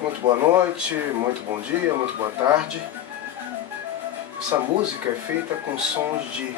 Muito boa noite, muito bom dia, muito boa tarde. Essa música é feita com sons de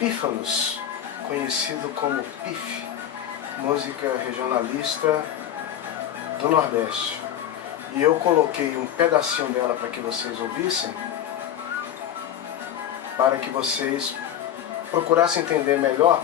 pífanos, conhecido como pif, música regionalista do Nordeste. E eu coloquei um pedacinho dela para que vocês ouvissem, para que vocês procurassem entender melhor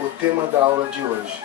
o tema da aula de hoje.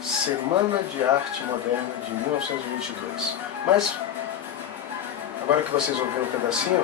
Semana de Arte Moderna de 1922. Mas, agora que vocês ouviram um pedacinho,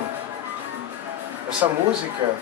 essa música,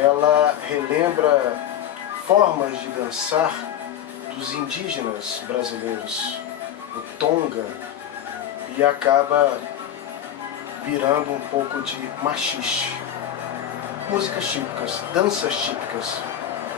ela relembra formas de dançar dos indígenas brasileiros, o Tonga, e acaba virando um pouco de machixe. Músicas típicas, danças típicas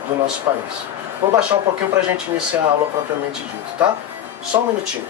do nosso país. Vou baixar um pouquinho para a gente iniciar a aula propriamente dito, tá? Só um minutinho.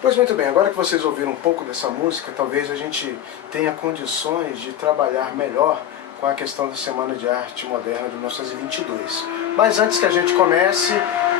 Pois muito bem, agora que vocês ouviram um pouco dessa música, talvez a gente tenha condições de trabalhar melhor com a questão da Semana de Arte Moderna de 1922. Mas antes que a gente comece,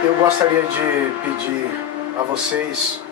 eu gostaria de pedir a vocês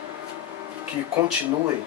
que continuem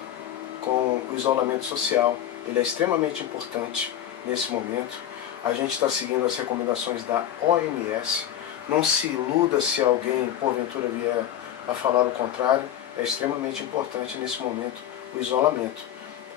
com o isolamento social. Ele é extremamente importante nesse momento. A gente está seguindo as recomendações da OMS. Não se iluda se alguém, porventura, vier a falar o contrário. É extremamente importante nesse momento o isolamento,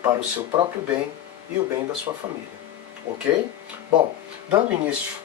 para o seu próprio bem e o bem da sua família. Ok? Bom, dando início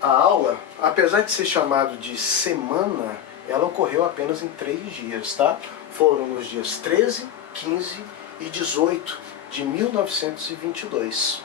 à aula, apesar de ser chamado de semana, ela ocorreu apenas em 3 dias, tá? Foram nos dias 13, 15 e 18 de 1922.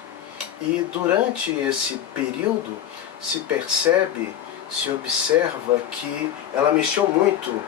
E durante esse período se percebe, se observa que ela mexeu muito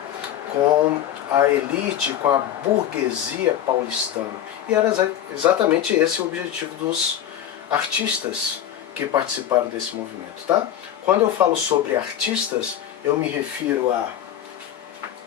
com a elite, com a burguesia paulistana. E era exatamente esse o objetivo dos artistas que participaram desse movimento, tá? Quando eu falo sobre artistas, eu me refiro a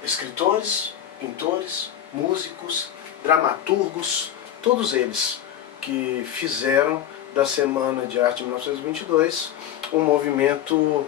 escritores, pintores, músicos, dramaturgos, todos eles que fizeram da Semana de Arte de 1922 um movimento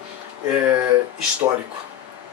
histórico,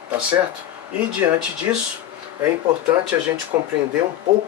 tá certo? E diante disso, é importante a gente compreender um pouco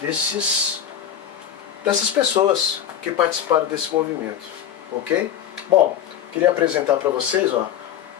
dessas pessoas que participaram desse movimento, ok? Bom, queria apresentar para vocês, ó,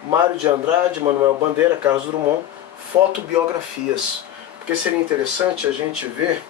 Mário de Andrade, Manuel Bandeira, Carlos Drummond, fotobiografias, porque seria interessante a gente ver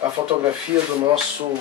a fotografia do nosso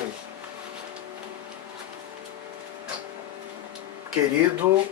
querido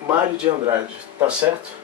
Mário de Andrade, tá certo?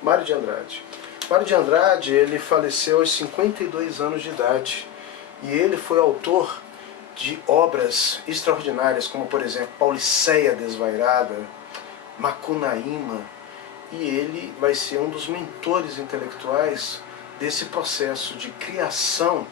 Mário de Andrade. Mário de Andrade, ele faleceu aos 52 anos de idade, e ele foi autor de obras extraordinárias, como por exemplo Pauliceia Desvairada, Macunaíma, e ele vai ser um dos mentores intelectuais desse processo de criação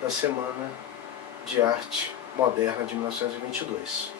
da Semana de Arte Moderna de 1922.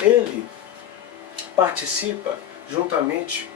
Ele participa juntamente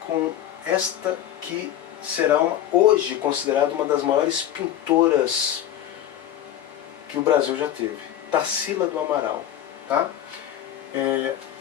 com esta que será hoje considerada uma das maiores pintoras que o Brasil já teve, Tarsila do Amaral, tá?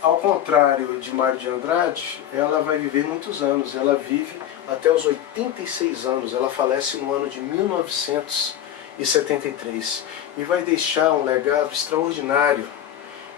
Ao contrário de Mário de Andrade, ela vai viver muitos anos, ela vive até os 86 anos, ela falece no ano de 1973 e vai deixar um legado extraordinário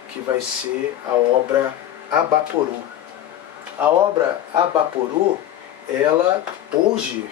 que vai ser a obra Abaporu. A obra Abaporu, ela hoje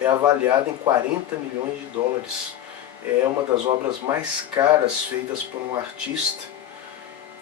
é avaliada em 40 milhões de dólares. É uma das obras mais caras feitas por um artista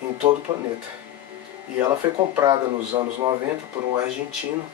em todo o planeta. E ela foi comprada nos anos 90 por um argentino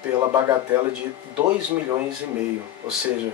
pela bagatela de 2,5 milhões. Ou seja,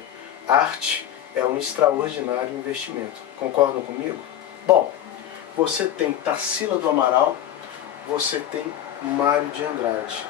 arte é um extraordinário investimento. Concordam comigo? Bom, você tem Tarsila do Amaral, você tem Mário de Andrade.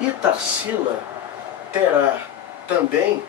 E Tarsila terá também,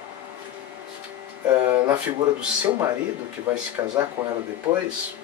na figura do seu marido, que vai se casar com ela depois,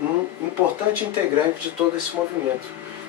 um importante integrante de todo esse movimento,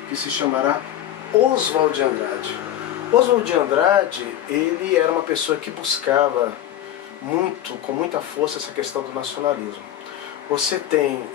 que se chamará Oswald de Andrade. Oswald de Andrade, ele era uma pessoa que buscava com muita força, essa questão do nacionalismo. Você tem,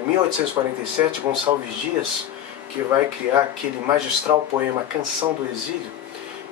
em 1847, Gonçalves Dias, que vai criar aquele magistral poema Canção do Exílio,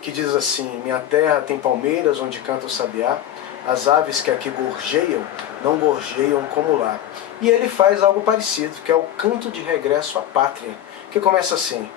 que diz assim: minha terra tem palmeiras onde canta o sabiá, as aves que aqui gorjeiam, não gorjeiam como lá. E ele faz algo parecido, que é o canto de regresso à pátria, que começa assim: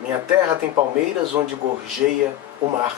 minha terra tem palmeiras onde gorjeia o mar.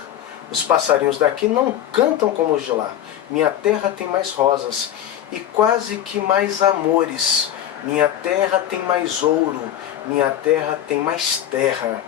Os passarinhos daqui não cantam como os de lá. Minha terra tem mais rosas e quase que mais amores. Minha terra tem mais ouro. Minha terra tem mais terra.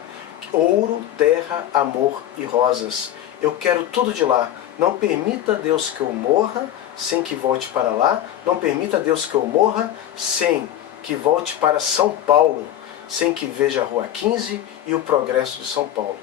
Ouro, terra, amor e rosas. Eu quero tudo de lá. Não permita, Deus, que eu morra sem que volte para lá. Não permita, Deus, que eu morra sem que volte para São Paulo, sem que veja a Rua 15 e o progresso de São Paulo.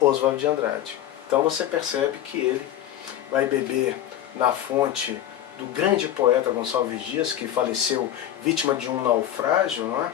Oswald de Andrade. Então você percebe que ele vai beber na fonte do grande poeta Gonçalves Dias, que faleceu vítima de um naufrágio, não é?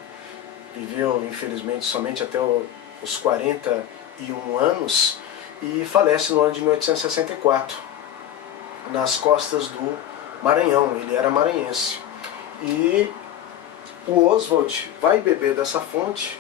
Viveu, infelizmente, somente até os 41 anos, e falece no ano de 1864, nas costas do Maranhão. Ele era maranhense. E o Oswald vai beber dessa fonte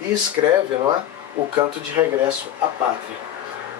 e escreve, não é, o Canto de Regresso à Pátria.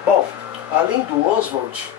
Bom, além do Oswald,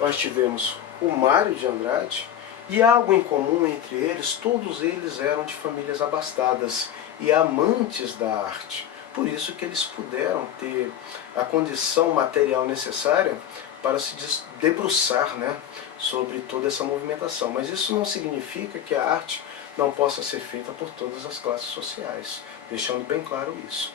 nós tivemos o Mário de Andrade, e há algo em comum entre eles: todos eles eram de famílias abastadas e amantes da arte. Por isso que eles puderam ter a condição material necessária para se debruçar, né, sobre toda essa movimentação. Mas isso não significa que a arte não possa ser feita por todas as classes sociais, deixando bem claro isso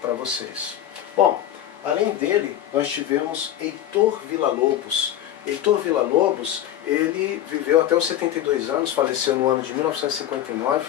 para vocês. Bom, além dele, nós tivemos Heitor Villa-Lobos. Heitor Villa-Lobos, ele viveu até os 72 anos, faleceu no ano de 1959,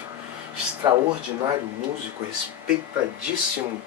extraordinário músico, respeitadíssimo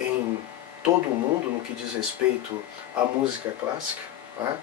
em todo o mundo no que diz respeito à música clássica, né?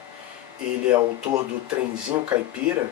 Ele é autor do Trenzinho Caipira,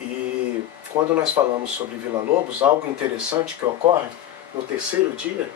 e quando nós falamos sobre Villa-Lobos, algo interessante que ocorre no terceiro dia,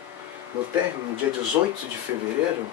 no término, no dia 18 de fevereiro,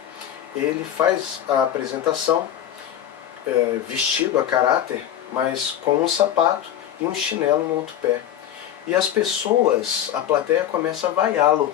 ele faz a apresentação vestido a caráter, mas com um sapato e um chinelo no outro pé. E as pessoas, a plateia começa a vaiá-lo,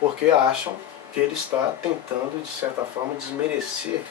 porque acham que ele está tentando, de certa forma, desmerecer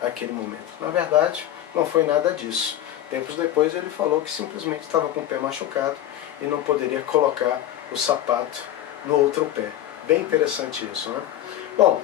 aquele momento. Na verdade, não foi nada disso. Tempos depois ele falou que simplesmente estava com o pé machucado e não poderia colocar o sapato no outro pé. Bem interessante isso, né? Bom,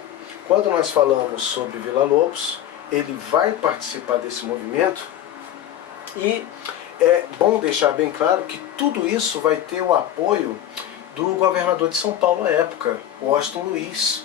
quando nós falamos sobre Villa-Lobos, ele vai participar desse movimento, e é bom deixar bem claro que tudo isso vai ter o apoio do governador de São Paulo à época, Washington Luiz,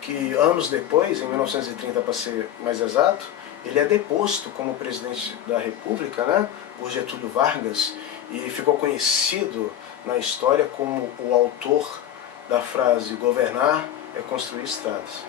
que anos depois, em 1930 para ser mais exato, ele é deposto como presidente da República, né, por Getúlio Vargas, e ficou conhecido na história como o autor da frase "governar é construir estradas".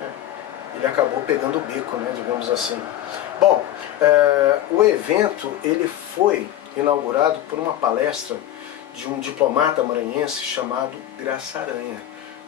Ele acabou pegando o bico, né, digamos assim. Bom, o evento ele foi inaugurado por uma palestra de um diplomata maranhense chamado Graça Aranha.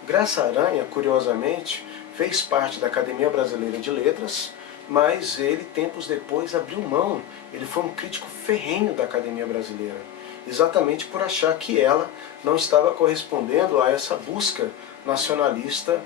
Graça Aranha, curiosamente, fez parte da Academia Brasileira de Letras, mas ele, tempos depois, abriu mão. Ele foi um crítico ferrenho da Academia Brasileira, exatamente por achar que ela não estava correspondendo a essa busca nacionalista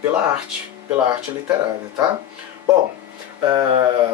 pela arte literária, tá? Bom,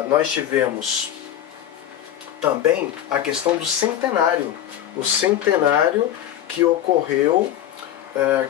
nós tivemos também a questão do centenário. O centenário que ocorreu,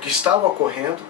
que estava ocorrendo,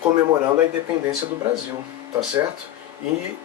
comemorando a independência do Brasil, tá certo? E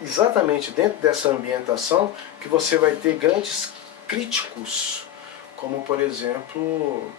exatamente dentro dessa ambientação que você vai ter grandes críticos, como por exemplo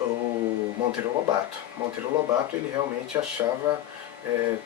o Monteiro Lobato. Monteiro Lobato, ele realmente achava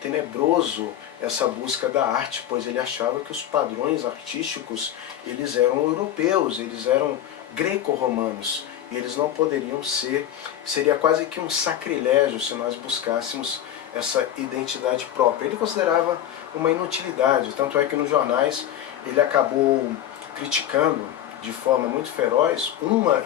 tenebroso essa busca da arte, pois ele achava que os padrões artísticos eles eram europeus, eles eram greco-romanos, e eles não poderiam ser, seria quase que um sacrilégio se nós buscássemos essa identidade própria. Ele considerava uma inutilidade, tanto é que nos jornais ele acabou criticando de forma muito feroz uma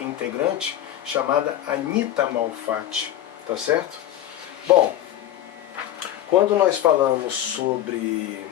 integrante chamada Anita Malfatti, tá certo? Bom, quando nós falamos sobre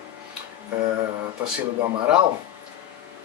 Tarsila do Amaral,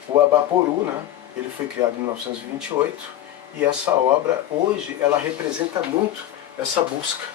o Abaporu, né, ele foi criado em 1928, e essa obra hoje ela representa muito essa busca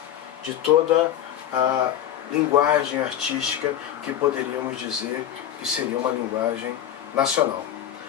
de toda a linguagem artística que poderíamos dizer que seria uma linguagem nacional.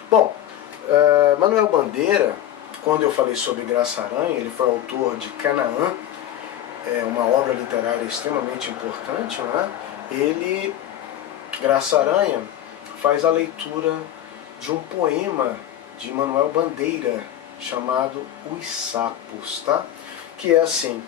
Bom, Manuel Bandeira, quando eu falei sobre Graça Aranha, ele foi autor de Canaã, uma obra literária extremamente importante, né? Ele, Graça Aranha, faz a leitura de um poema de Manuel Bandeira, chamado Os Sapos, tá? Que é assim: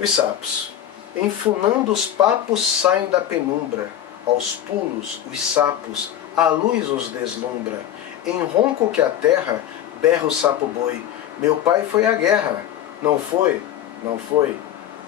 os sapos, enfunando os papos saem da penumbra, aos pulos os sapos, a luz os deslumbra, em ronco que a terra berra o sapo boi, meu pai foi à guerra, não foi, não foi,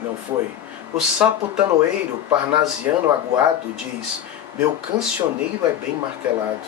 não foi. O sapo tanoeiro, parnasiano aguado, diz, meu cancioneiro é bem martelado.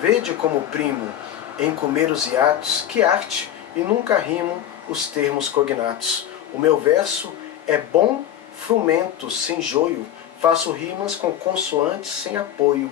Vede como primo, em comer os hiatos, que arte, e nunca rimo os termos cognatos. O meu verso é bom, frumento, sem joio, faço rimas com consoantes sem apoio.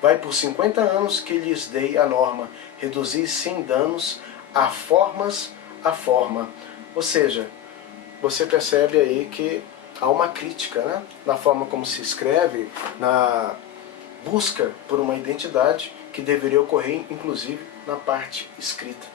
Vai por 50 anos que lhes dei a norma, reduzir sem danos a formas a forma. Ou seja, você percebe aí que há uma crítica, né, na forma como se escreve, na busca por uma identidade que deveria ocorrer, inclusive, na parte escrita.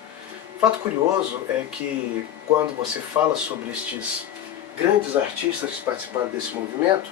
Fato curioso é que, quando você fala sobre estes grandes artistas que participaram desse movimento,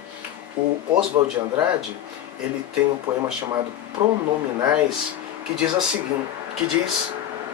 o Oswald de Andrade, ele tem um poema chamado Pronominais, que diz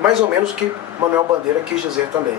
mais ou menos o que Manuel Bandeira quis dizer também.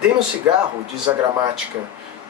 Dê-me um cigarro, diz a gramática,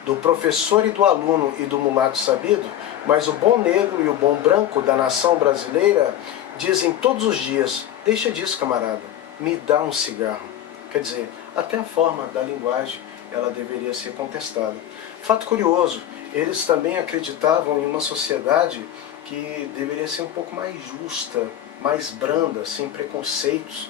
do professor e do aluno e do mulato sabido, mas o bom negro e o bom branco da nação brasileira dizem todos os dias, deixa disso, camarada, me dá um cigarro. Quer dizer, até a forma da linguagem ela deveria ser contestada. Fato curioso, eles também acreditavam em uma sociedade que deveria ser um pouco mais justa, mais branda, sem preconceitos,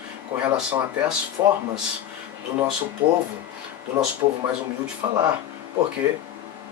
com relação até às formas do nosso povo mais humilde falar, porque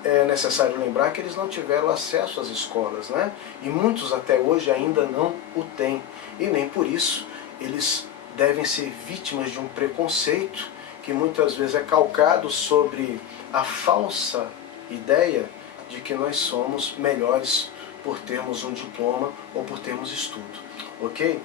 é necessário lembrar que eles não tiveram acesso às escolas, né? E muitos até hoje ainda não o têm, e nem por isso eles devem ser vítimas de um preconceito que muitas vezes é calcado sobre a falsa ideia de que nós somos melhores por termos um diploma ou por termos estudo, ok?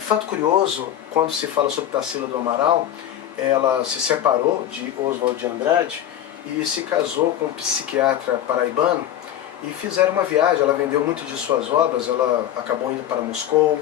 Fato curioso, quando se fala sobre Tarsila do Amaral, ela se separou de Oswald de Andrade e se casou com um psiquiatra paraibano e fizeram uma viagem. Ela vendeu muito de suas obras, ela acabou indo para Moscou,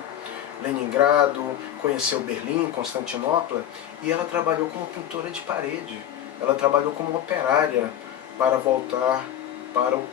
Leningrado, conheceu Berlim, Constantinopla, e ela trabalhou como pintora de parede, ela trabalhou como operária para voltar para o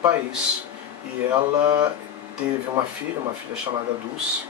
país. E ela teve uma filha chamada Dulce,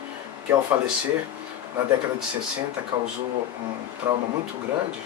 que ao falecer, na década de 60, causou um trauma muito grande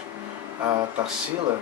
a Tarsila,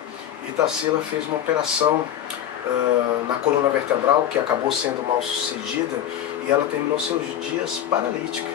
e Tarsila fez uma operação na coluna vertebral, que acabou sendo mal sucedida, e ela terminou seus dias paralítica.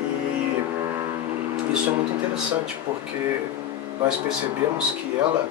E isso é muito interessante, porque nós percebemos que ela,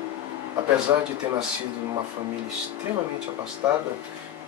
apesar de ter nascido numa família extremamente abastada,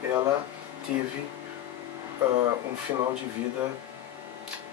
ela teve um final de vida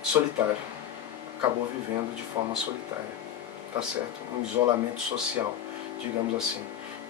solitário. Acabou vivendo de forma solitária, tá certo? Um isolamento social, digamos assim.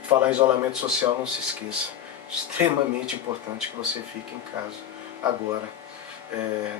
Falar em isolamento social, não se esqueça, extremamente importante que você fique em casa agora,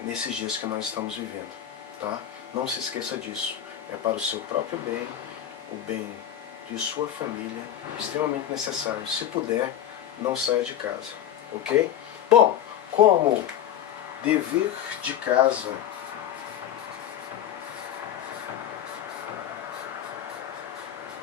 nesses dias que nós estamos vivendo, tá? Não se esqueça disso, é para o seu próprio bem, o bem de sua família, extremamente necessário. Se puder, não saia de casa, ok? Bom, como dever de casa,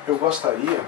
eu gostaria,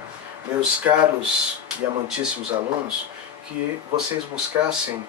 meus caros e amantíssimos alunos, que vocês buscassem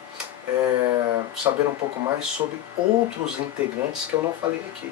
saber um pouco mais sobre outros integrantes que eu não falei aqui,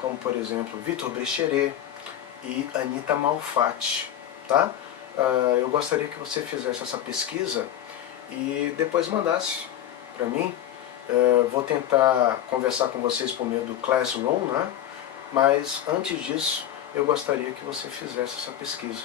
como por exemplo Vitor Brecheret e Anita Malfatti, tá? Eu gostaria que você fizesse essa pesquisa e depois mandasse para mim. Vou tentar conversar com vocês por meio do Classroom, né? Mas antes disso, eu gostaria que você fizesse essa pesquisa,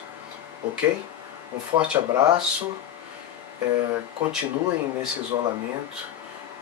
ok? Um forte abraço, continuem nesse isolamento,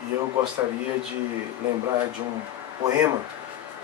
e eu gostaria de lembrar de um poema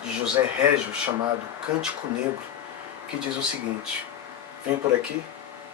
de José Régio chamado Cântico Negro, que diz o seguinte: vem por aqui,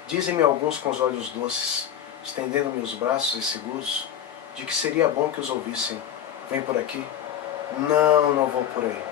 dizem-me alguns com os olhos doces, estendendo-me os braços e seguros, de que seria bom que os ouvissem. Vem por aqui? Não, não vou por aí.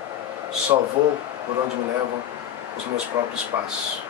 Só vou por onde me levam os meus próprios passos.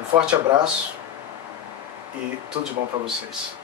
Um forte abraço e tudo de bom para vocês.